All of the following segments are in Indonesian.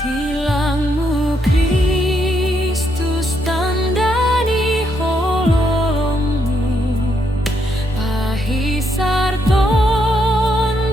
Silangmu Kristus tandani holongmu pahisarton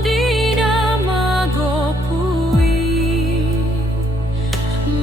dina magopui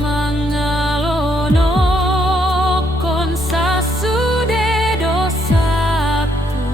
mangalono kon sasude dosaku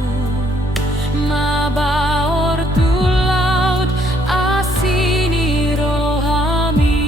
mabaor tu laut asini rohami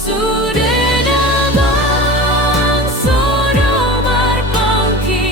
sudena bang sodomar pangkirimon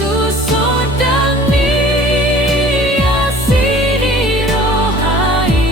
tu sodani asini rohai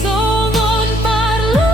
songon parlu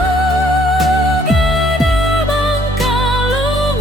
gana bangkalungun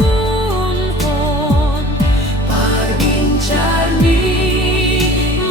hon parbincarni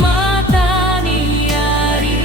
matani ari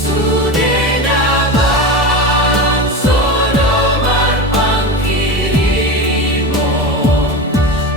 sudena bang sodomar pangkirimon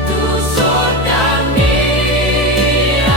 tu sodani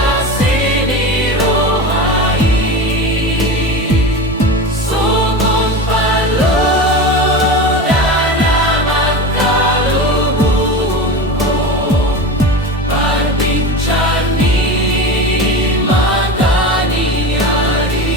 asini rohai songon parlu dana mangkalungun hon parbincarni matani ari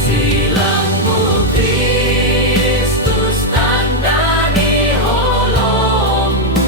Silangmu Kristus tandani holongmu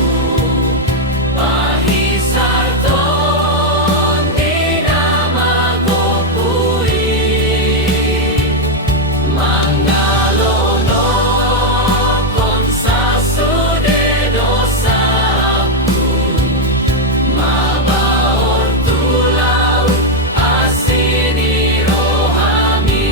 pahisarton dina magopui mangalono kon sasude dosaku mabaor tu laut asini rohami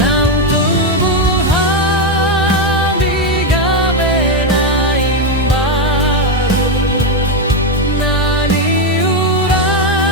nang tubuh hami gabena imbaru nani urasan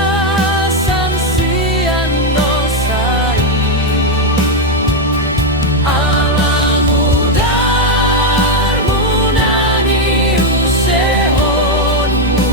sian dosai alamu darmu nani usehonmu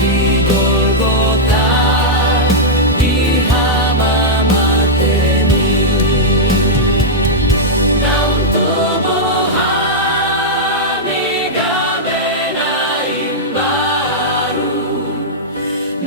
di Golgota di hama matemi naun tubuh hami gabena imbaru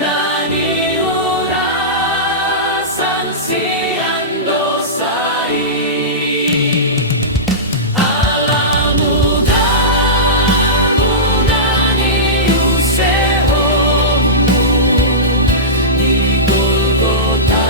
nani urasan sian dosai alamu darmu nani usehonmu di Golgota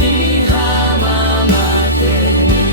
di hama matemi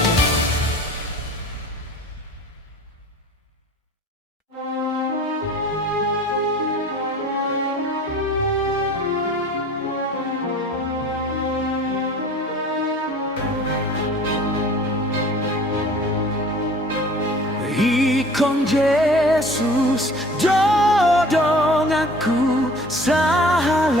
Ikon Yesus dodong aku salah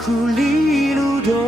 kuliludo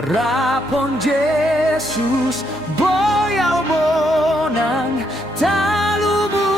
rapon Yesus boyau monang talumu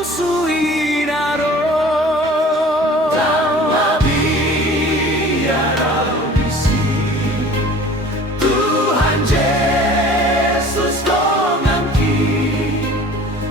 suinaro tanpa biara bisi Tuhan Yesus dongangki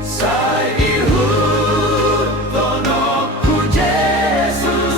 sai ihut tonokku Yesus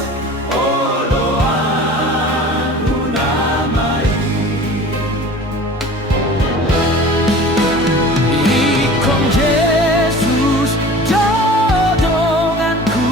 oloanku namai ikon Yesus dodonganku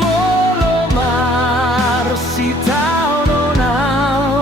molomar sitau nonau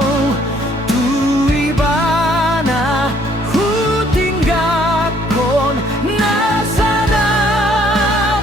tuibana hutinggakon nasana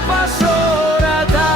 pasorata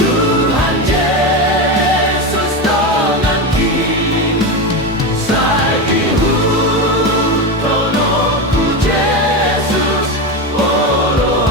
Tuhan Yesus dongangki sai ihut tonokku Yesus oloanku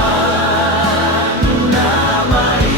namai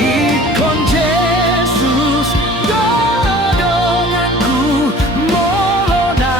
ikon Yesus dodonganku molona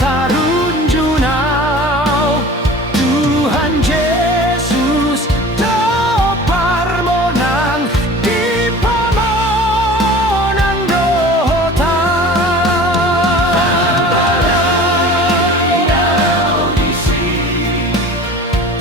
tarunjunau Tuhan Yesus topar monang di pamonang dohota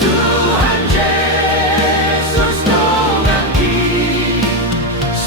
Tuhan Yesus dongangki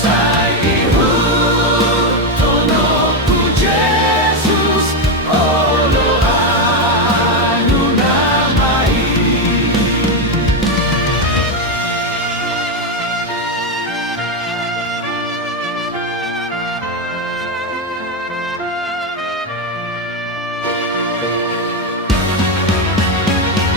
sai ihut tonokku Yesus oloanku namai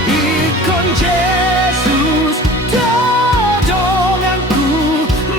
ikon Yesus dodonganku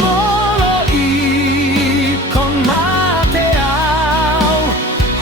molo ikon mateau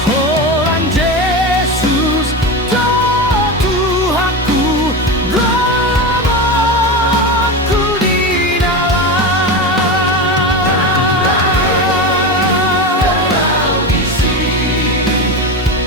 horan Yesus do Tuhanku romoku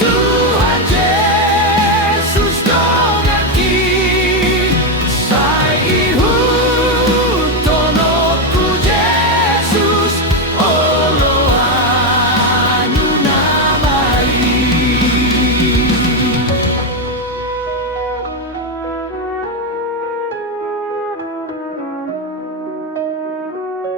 Tuhan Yesus dongangki sai ihut tonokku Yesus oloanku namai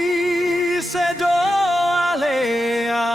Isedo ale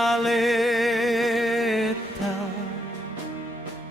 aleta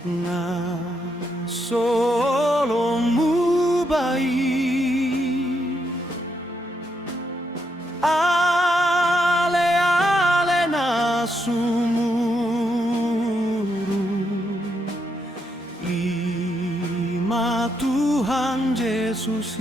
na solo mubai ale ale na sumuru ima Tuhan Yesus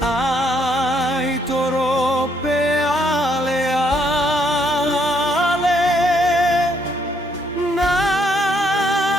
ai torope ale ale na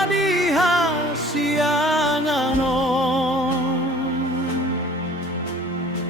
dihasianganon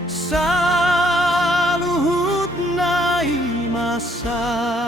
saluhut nai masari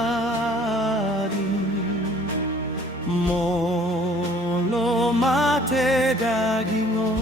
mate dagingo.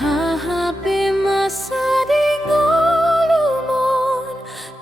Hahapi masa di ngolumon,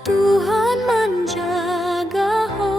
Tuhan menjaga ho.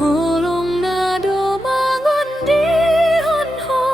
Holong nado mangun di honho,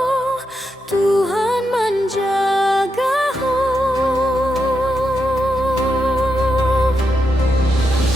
Tuhan menjaga ho.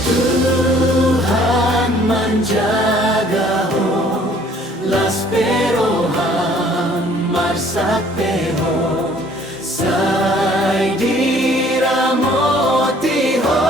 Tuhan menjaga ho, las perohan marsapeho, sai diramoti ho,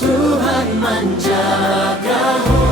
Tuhan menjaga ho.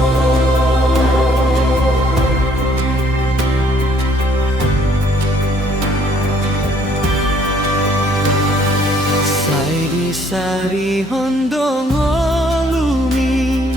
Sai disari hondong olumi,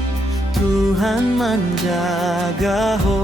Tuhan menjaga ho.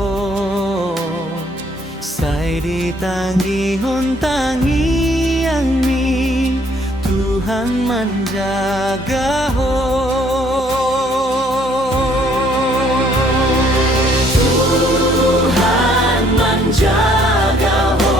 Sai ditanggi hontangi yang mi, Tuhan menjaga ho. Tuhan menjaga ho,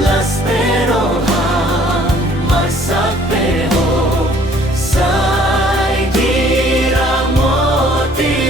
las perohan marsapeho, sai diramoti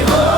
ho,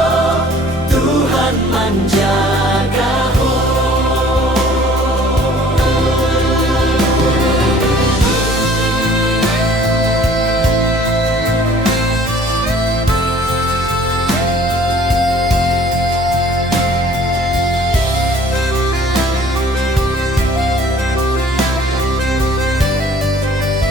Tuhan menjaga ho.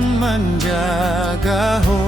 Tuhan menjaga ho,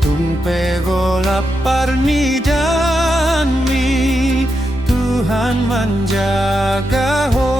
tumpe golap parni dan mi, Tuhan menjaga ho.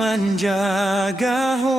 Menjaga ho.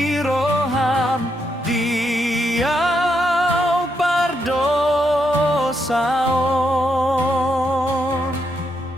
Asiroham diau pardosaon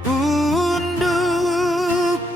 unduk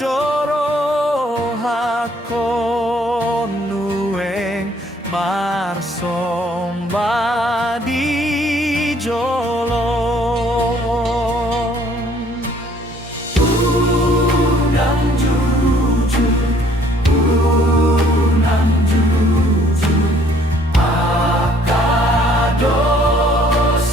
doro hakon nueng marsomba di jolong.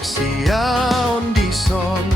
siaon di son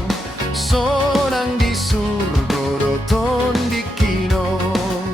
sonang di surgo doton di kinon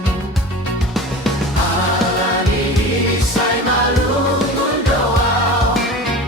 Alani hisay malungkul doa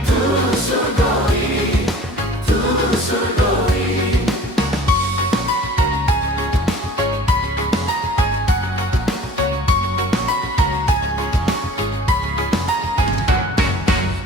Tu surgoi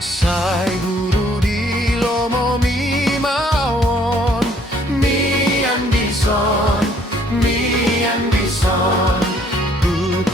Sai guru di lomo mi mawon mi ambison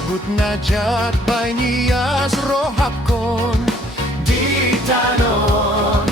but najat bay nias rohakon di tanon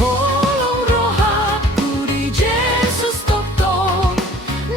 Holong rohaku di Jesus tokton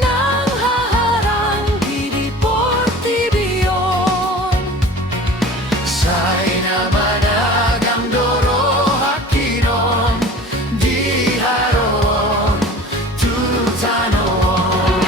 nang haharang di portibion Sai na managam doro hakinon di haron tutanon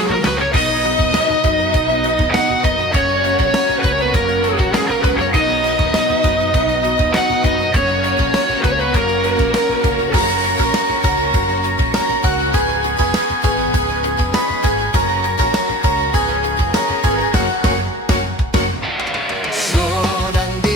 Sonang di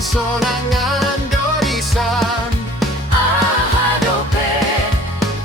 sonangan dorisan Ahadope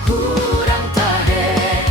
kurang tahe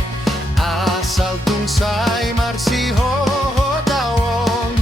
asal tungsai marsiho tawong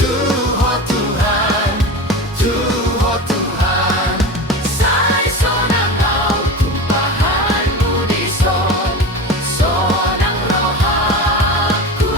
Tuho Tuhan Say sonang kau tumpahan budison Sonang rohaku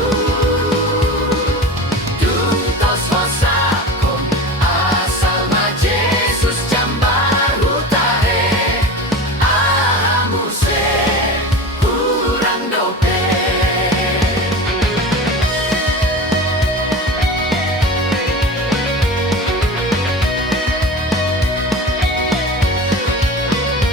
Duntos hosakom asal ma Jesus jambar hutahe Ahamuse kurang dope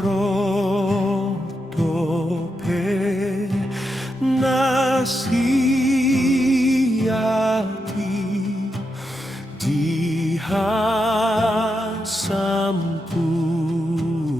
Toro tope nasiati di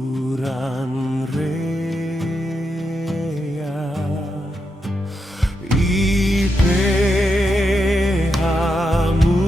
hasampuran rea ipehamu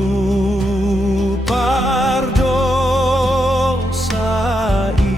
pardosai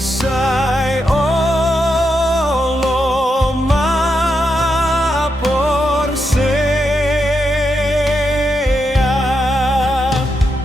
Sai oloma porsea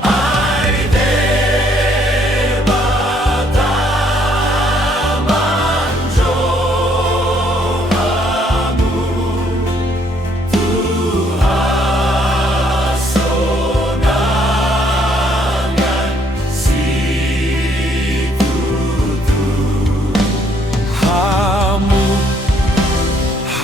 Ai debata manjoamu Tuhan sonangan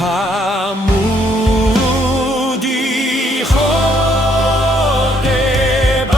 Hamu di hode batamu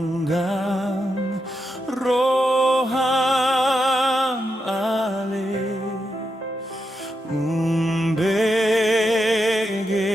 Tamalonggang roham ale umbege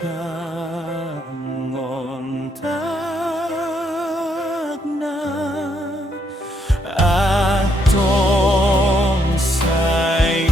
pangontagna atong say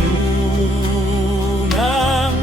unang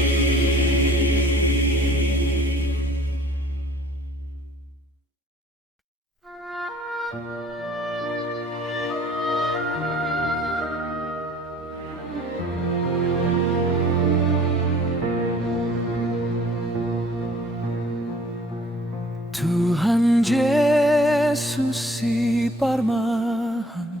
Tuhan Yesus si Parmahan,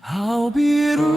hau biru-biru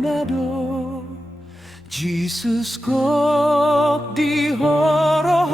nado, Jesus kok di horohaku,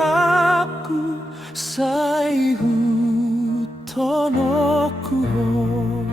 sai hutonoku ho,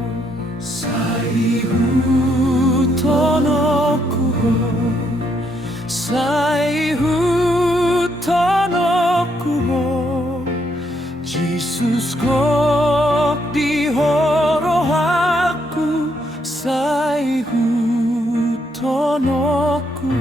sai hutonoku ho, sai hutonoku ho, Jesus kok di horohaku, sai hutonoku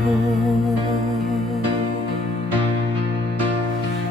ho.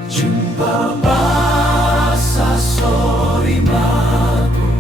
Jumpa basa sori mago,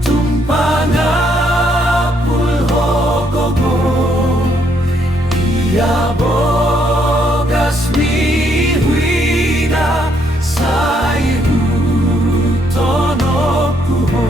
tumpana pulhogogo, ia bogas mi huida, sai hutonoku ho,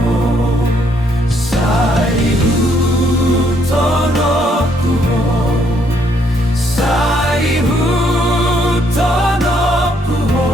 sai hutonoku ho, sai hutonoku ho,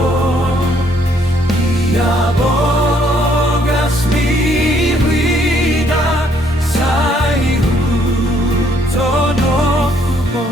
ia bogas mi huida, sai hutonoku ho.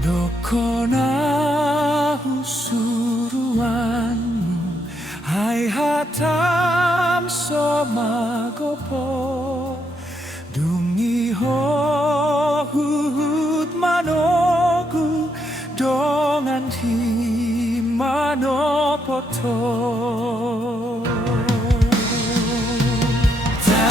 Dokona husuruanmu, hai hatam somagopo, dungi ho huhut manogu, dongan hi manopoto.